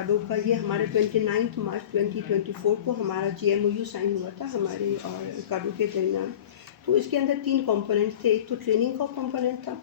काडो का ये हमारे 29 मार्च 2024 को हमारा GMOU साइन हुआ था हमारे और काडो के दरमियान। तो इसके अंदर 3 कंपोनेंट थे। एक तो ट्रेनिंग का कंपोनेंट था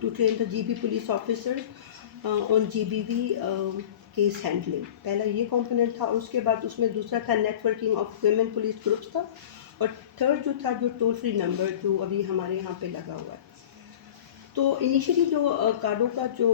to train the GB police officers on GBV case handling, पहला ये कंपोनेंट था। उसके बाद उसमें दूसरा था networking of women police groups का, और थर्ड जो था जो टोल फ्री नंबर जो अभी हमारे यहाँ पे लगा हुआ है। तो इनिशियली जो काडो का जो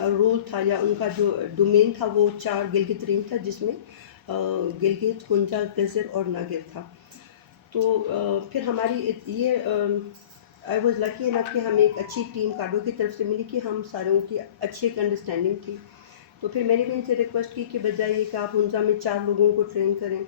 रोल था या उनका जो डोमेन था वो 4 गिलगित रेंज था, जिसमें गिलगित, कुंजा, गजर और नागिर था। तो फिर हमारी ये आई वॉज लकी इनफ कि हमें एक अच्छी टीम काडो की तरफ से मिली कि हम सारों की अच्छी एक अंडरस्टैंडिंग थी। तो फिर मैंने भी इनसे रिक्वेस्ट की कि बजाय ये कि आप हुंजा में 4 लोगों को ट्रेन करें,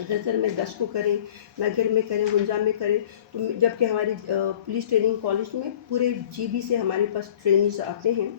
गजर में 10 को करें, नागिर में करें, हुंजा में करें। तो जबकि हमारी पुलिस ट्रेनिंग कॉलेज में पूरे GB से हमारे पास ट्रेनिंग्स आते हैं,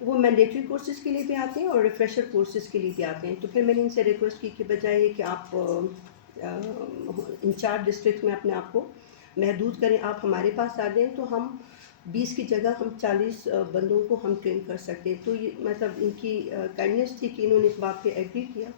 वो मैंडेटरी कोर्सेज के लिए भी आते हैं और रिफ्रेशर कोर्सेज के लिए भी आते हैं। तो फिर मैंने इनसे रिक्वेस्ट की कि बजाय कि आप इन 4 डिस्ट्रिक्ट में अपने आप को महदूद करें, आप हमारे पास आ जाएँ तो हम 20 की जगह हम 40 बंदों को हम ट्रेन कर सकते हैं। तो ये मतलब इनकी काइंडनेस थी कि इन्होंने इस बात पे एग्री किया।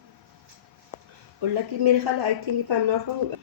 और लकी मेरे ख्याल I think if I am not wrong,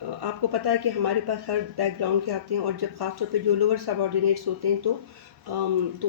आपको पता है कि हमारे पास हर बैकग्राउंड के आते हैं, और जब ख़ास तौर पे जो लोअर सबऑर्डिनेट्स होते हैं तो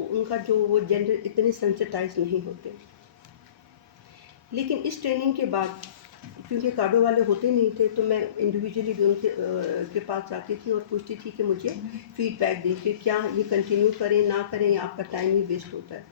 उनका जो वो जेंडर इतने सेंसिटाइज नहीं होते। लेकिन इस ट्रेनिंग के बाद क्योंकि काडो वाले होते नहीं थे, तो मैं इंडिविजुअली भी उनके के पास जाती थी और पूछती थी कि मुझे फीडबैक दें कि क्या ये कंटिन्यू करें ना करें, या आपका टाइम ही वेस्ट होता है।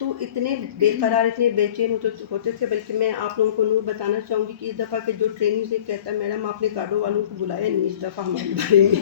तो इतने बेकरार, इतने बेचैन होते थे। बल्कि मैं आप लोगों को नूर बताना चाहूँगी कि इस दफ़ा के जो ट्रेनिंग से कहता है, मैडम आपने काडो वालों को बुलाया नहीं इस दफ़ा हमारे बारे में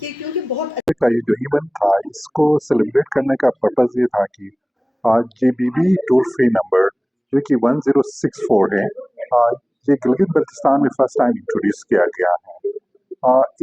कि क्योंकि बहुत का ये जो इवेंट था, इसको सेलिब्रेट करने का पर्पज़ ये था कि GBV टोल फ्री नंबर जो कि 1064 है, ये गिलगित बल्तिस्तान में फर्स्ट टाइम इंट्रोड्यूस किया गया है।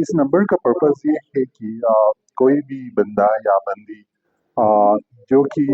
इस नंबर का पर्पज़ ये है कि कोई भी बंदा या बंदी जो कि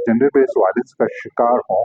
जेंडर बेस्ड वायलेंस का शिकार हो,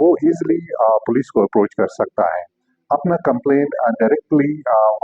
वो ईजिली पुलिस को अप्रोच कर सकता है। अपना कंप्लेंट डायरेक्टली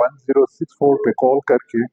1064 पे कॉल करके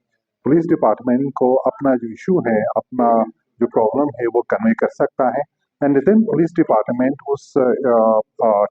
पुलिस डिपार्टमेंट को अपना जो इशू है, अपना जो प्रॉब्लम है वो कन्वे कर सकता है, एंड देन पुलिस डिपार्टमेंट उस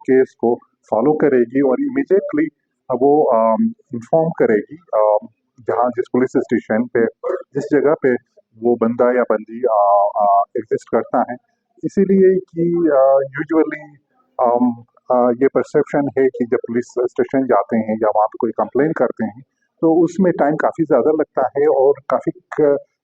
केस को फॉलो करेगी और इमीडिएटली वो इंफॉर्म करेगी जिस पुलिस स्टेशन पे, जिस जगह पे वो बंदा या बंदी एग्जिस्ट करता है। इसीलिए कि यूजुअली ये परसेप्शन है कि जब पुलिस स्टेशन जाते हैं या वहाँ पे कोई कंप्लेन करते हैं तो उसमें टाइम काफ़ी ज़्यादा लगता है और काफ़ी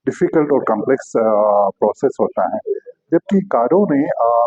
डिफ़िकल्ट और कॉम्प्लेक्स प्रोसेस होता है। जबकि काडो ने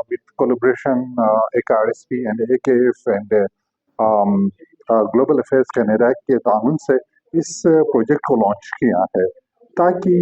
with collaboration AKRSP and AKF and global affairs Canada के ताउन से इस प्रोजेक्ट को लॉन्च किया है, ताकि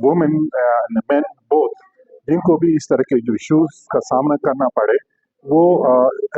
वुमेन एंड मेन बोथ जिनको भी इस तरह के जो इश्यूज का सामना करना पड़े, वो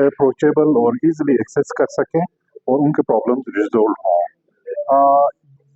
अप्रोचेबल और इजीली एक्सेस कर सकें और उनके प्रॉब्लम्स रिजोल्व हों।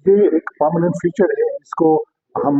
ये एक परमानेंट फीचर है, इसको हम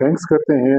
थैंक्स करते हैं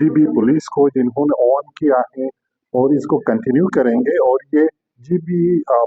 GB पुलिस को जिन्होंने ऑन किया है और इसको कंटिन्यू करेंगे, और ये GB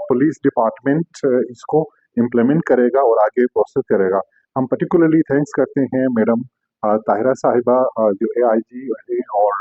पुलिस डिपार्टमेंट इसको इम्प्लीमेंट करेगा और आगे प्रोसेस करेगा। हम पर्टिकुलरली थैंक्स करते हैं मैडम ताहिरा साहिबा जो AIG है और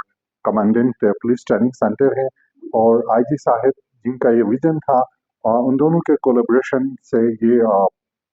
कमांडेंट पुलिस ट्रेनिंग सेंटर है, और IG साहब जिनका ये विजन था, उन दोनों के कोलैबोरेशन से ये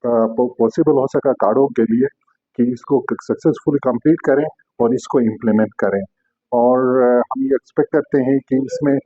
पॉसिबल हो सका काडो के लिए कि इसको सक्सेसफुली कंप्लीट करें और इसको इम्प्लीमेंट करें। और हम ये एक्सपेक्ट करते हैं कि इसमें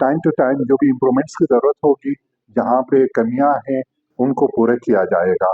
टाइम टू टाइम जो भी इम्प्रूवमेंट्स की ज़रूरत होगी, जहाँ पे कमियां हैं, उनको पूरा किया जाएगा।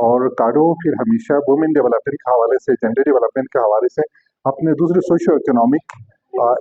और काडो फिर हमेशा वुमेन डेवलपमेंट के हवाले से, जेंडर डेवलपमेंट के हवाले से अपने दूसरे सोशो इकोनॉमिक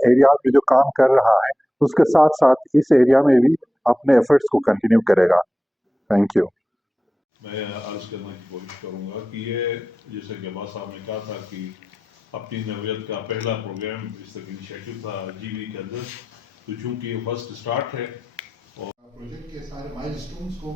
एरिया में जो काम कर रहा है, उसके साथ साथ इस एरिया में भी अपने एफर्ट्स को कंटिन्यू करेगा। Thank you. मैं अर्ज करने की कोशिश करूँगा कि ये जैसे कि अब्बास साहब ने कहा था कि अपनी नौयत का पहला प्रोग्राम इस तक इनिशिएटिव था GB के अंदर, तो चूँकि ये फर्स्ट स्टार्ट है और प्रोजेक्ट के सारे माइलस्टोन्स को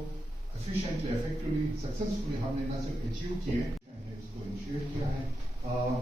एफिशिएंटली, इफेक्टिवली, सक्सेसफुली हमने न सिर्फ अचीव किए हैं, इसको इनिशिएट किया है।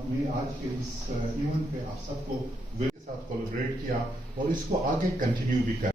मैं आज के इस इवेंट पे आप सबको के साथ कोलैबोरेट किया और इसको आगे कंटिन्यू भी कर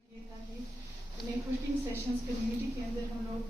नेटवर्किंग सेशंस कम्युनिटी के अंदर हम लोग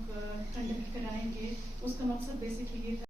कंडक्ट कराएंगे। उसका मकसद बेसिकली ये था